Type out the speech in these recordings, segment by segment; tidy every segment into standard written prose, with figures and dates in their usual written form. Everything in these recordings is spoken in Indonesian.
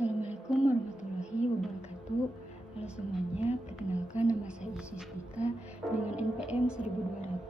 Assalamualaikum warahmatullahi wabarakatuh. Halo semuanya, perkenalkan nama saya Isistika dengan NPM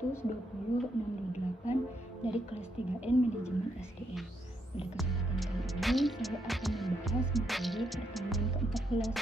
1220628 dari kelas 3N Manajemen SDM. Pada kesempatan kali ini saya akan membahas materi pertemuan ke-14,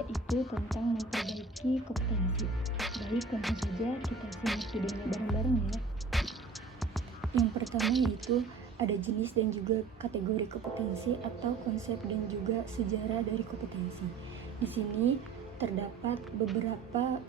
yaitu tentang memperbaiki kompetensi. Baik, langsung saja kita simak videonya bareng-bareng ya. Yang pertama yaitu ada jenis dan juga kategori kompetensi atau konsep dan juga sejarah dari kompetensi. Di sini terdapat beberapa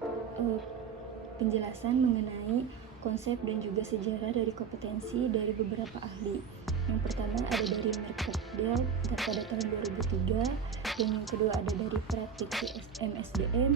penjelasan mengenai konsep dan juga sejarah dari kompetensi dari beberapa ahli. Yang pertama ada dari Mercadal pada tahun 2003, dan yang kedua ada dari Praktisi MSDM,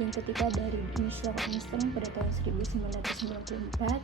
yang ketiga dari Michelle Armstrong pada tahun 1994,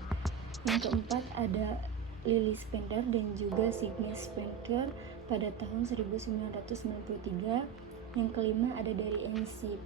yang keempat ada Lily Spender dan juga Sidney Spender pada tahun 1993. Yang kelima ada dari NC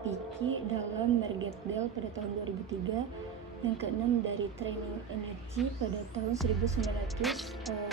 Picky dalam Mercadal pada tahun 2003. Yang keenam dari Training Energy pada tahun 1988.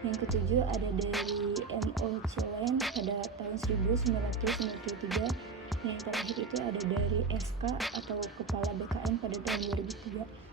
Yang ketujuh ada dari M.O. Chelen pada tahun 1993. Yang terakhir itu ada dari SK atau Kepala BKN pada tahun 2003.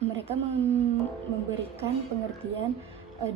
Mereka memberikan pengertian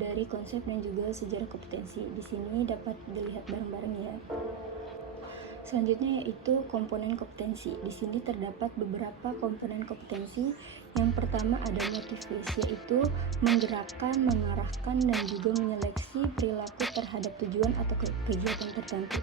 dari konsep dan juga sejarah kompetensi. Di sini dapat dilihat bareng-bareng ya. Selanjutnya yaitu komponen kompetensi. Di sini terdapat beberapa komponen kompetensi. Yang pertama ada motivasi, yaitu menggerakkan, mengarahkan, dan juga menyeleksi perilaku terhadap tujuan atau kegiatan tertentu.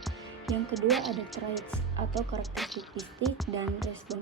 Yang kedua ada traits atau karakteristik dan respon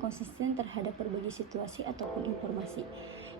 konsisten terhadap berbagai situasi ataupun informasi.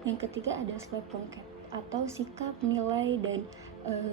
Yang ketiga ada self concept atau sikap, nilai, dan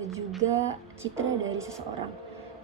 juga citra dari seseorang.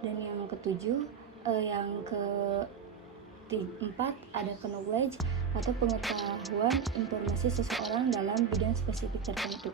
Dan yang ketujuh, yang keempat ada knowledge atau pengetahuan informasi seseorang dalam bidang spesifik tertentu.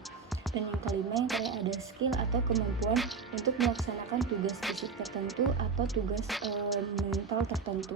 Dan yang kelima yang kayak ada skill atau kemampuan untuk melaksanakan tugas fisik tertentu atau tugas mental tertentu.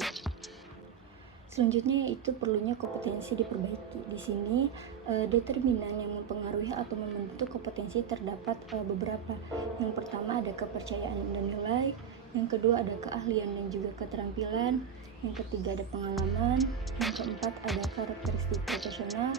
Selanjutnya yaitu perlunya kompetensi diperbaiki. Di sini determinan yang mempengaruhi atau membentuk kompetensi terdapat beberapa. Yang pertama ada kepercayaan dan nilai, yang kedua ada keahlian dan juga keterampilan, yang ketiga ada pengalaman, yang keempat ada karakteristik profesional,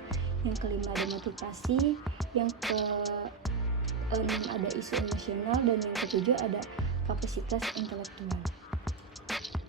yang kelima ada motivasi, yang keenam ada isu emosional, dan yang ketujuh ada kapasitas intelektual.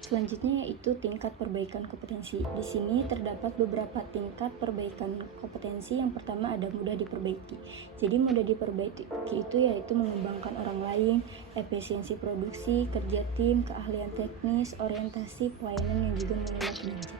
Selanjutnya yaitu tingkat perbaikan kompetensi. Di sini terdapat beberapa tingkat perbaikan kompetensi. Yang pertama ada mudah diperbaiki. Jadi mudah diperbaiki itu yaitu mengembangkan orang lain, efisiensi produksi, kerja tim, keahlian teknis, orientasi, pelayanan, yang juga mengelola kinerja.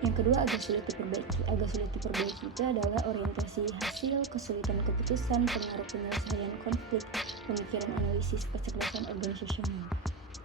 Yang kedua agak sulit diperbaiki. Agak sulit diperbaiki itu adalah orientasi hasil, kesulitan keputusan, pengaruh penyelesaian konflik, pemikiran analisis, kecerdasan organisasional.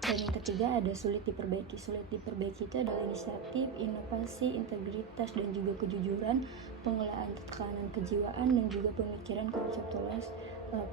Dan yang ketiga ada sulit diperbaiki. Sulit diperbaiki itu adalah inisiatif, inovasi, integritas, dan juga kejujuran, pengelolaan tekanan kejiwaan, dan juga pemikiran konseptual,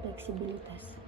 fleksibilitas.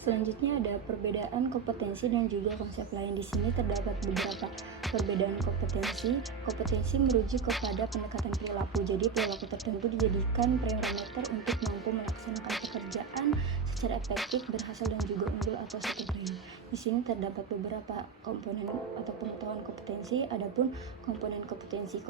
Selanjutnya ada perbedaan kompetensi dan juga konsep lain. Di sini terdapat beberapa perbedaan kompetensi. Kompetensi merujuk kepada pendekatan perilaku. Jadi perilaku tertentu dijadikan parameter untuk mampu melaksanakan pekerjaan secara efektif, berhasil, dan juga unggul atau seperti. Di sini terdapat beberapa komponen atau pengetahuan kompetensi. Adapun komponen kompetensi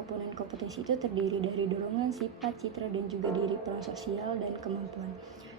itu terdiri dari dorongan, sifat, citra, dan juga diri, peran sosial, dan kemampuan.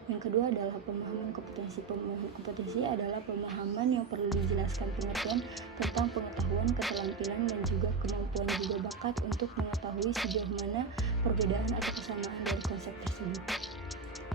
Yang kedua adalah pemahaman kompetensi. Pemahaman kompetensi adalah pemahaman yang perlu dijelaskan pengertian tentang pengetahuan, keterampilan, dan juga kemampuan juga bakat untuk mengetahui sejauh mana perbedaan atau kesamaan dari konsep tersebut.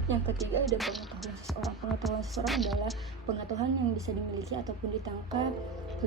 Yang ketiga ada pengetahuan seseorang. Pengetahuan seseorang adalah pengetahuan yang bisa dimiliki ataupun ditangkap ke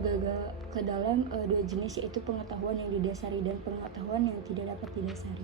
dalam dua jenis, yaitu pengetahuan yang didasari dan pengetahuan yang tidak dapat didasari.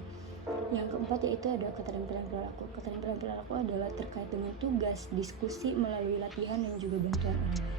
Yang keempat yaitu ada keterampilan perilaku. Keterampilan perilaku adalah terkait dengan tugas, diskusi melalui latihan, dan juga bantuan orang lain.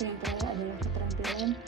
Yang terakhir adalah keterampilan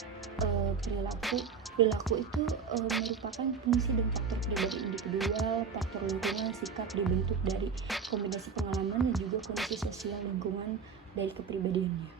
perilaku. Perilaku itu merupakan fungsi dan faktor pribadi individual, faktor lingkungan, sikap dibentuk dari kombinasi pengalaman dan juga kondisi sosial lingkungan dari kepribadiannya.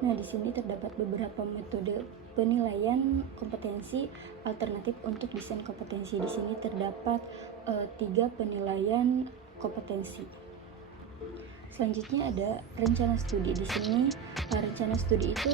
Nah, di sini terdapat beberapa metode penilaian kompetensi alternatif untuk desain kompetensi. Di sini terdapat 3 penilaian kompetensi. Selanjutnya ada rencana studi. Di sini rencana studi itu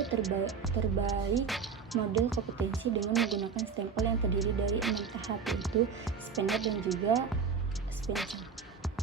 terbaik model kompetensi dengan menggunakan stempel yang terdiri dari 6 tahap, yaitu Spender dan juga Spencer.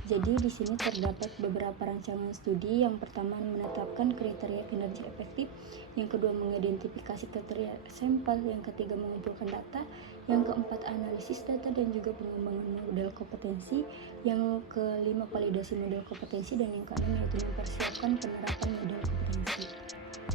Jadi di sini terdapat beberapa rancangan studi. Yang pertama, menetapkan kriteria kinerja efektif. Yang kedua, mengidentifikasi kriteria sampel. Yang ketiga, mengumpulkan data. Yang keempat, analisis data dan juga pengembangan model kompetensi. Yang kelima, validasi model kompetensi. Dan yang keenam yaitu mempersiapkan penerapan model kompetensi.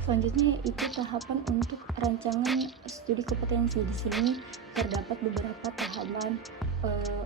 Selanjutnya itu tahapan untuk rancangan studi kompetensi. Di sini terdapat beberapa tahapan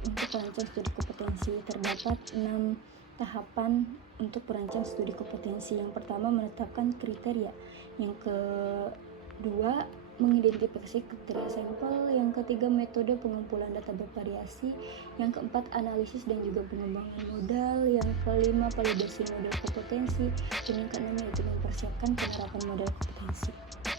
untuk perancang studi kompetensi. Terdapat 6 tahapan untuk perancang studi kompetensi. Yang pertama, menetapkan kriteria. Yang kedua, mengidentifikasi kriteria sampel. Yang ketiga, metode pengumpulan data bervariasi. Yang keempat, analisis dan juga pengembangan modal. Yang kelima, validasi model kompetensi. Dan yang keenam yaitu mempersiapkan penerapan model kompetensi.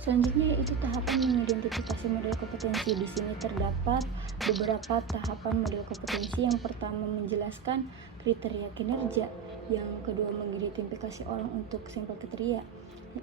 Selanjutnya yaitu tahapan mengidentifikasi model kompetensi. Di sini terdapat beberapa tahapan model kompetensi. Yang pertama, menjelaskan kriteria kinerja. Yang kedua, mengidentifikasi orang untuk sampel kriteria.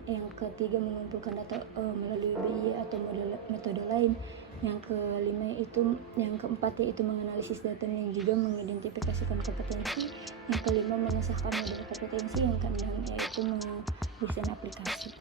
Yang ketiga, mengumpulkan data melalui BI atau metode lain. Yang kelima yang keempat yaitu menganalisis data yang juga mengidentifikasikan kompetensi. Yang kelima, mengesahkan model kompetensi. Yang keenam yaitu mendesain aplikasi.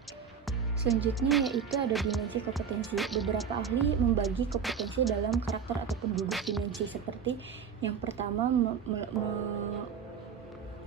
Selanjutnya yaitu ada dimensi kompetensi. Beberapa ahli membagi kompetensi dalam karakter ataupun gugus dimensi, seperti yang pertama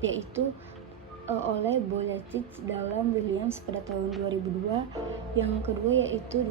yaitu oleh Boletich dalam Williams pada tahun 2002. Yang kedua yaitu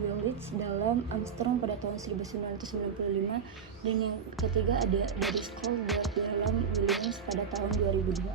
Dulwich dalam Armstrong pada tahun 1995. Dan yang ketiga ada dari Scholz dalam Williams pada tahun 2002.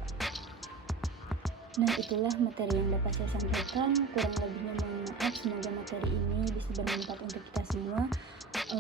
Nah, itulah materi yang dapat saya sampaikan. Kurang lebihnya mohon maaf. Semoga materi ini bisa bermanfaat untuk kita semua.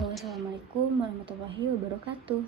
Wassalamualaikum warahmatullahi wabarakatuh.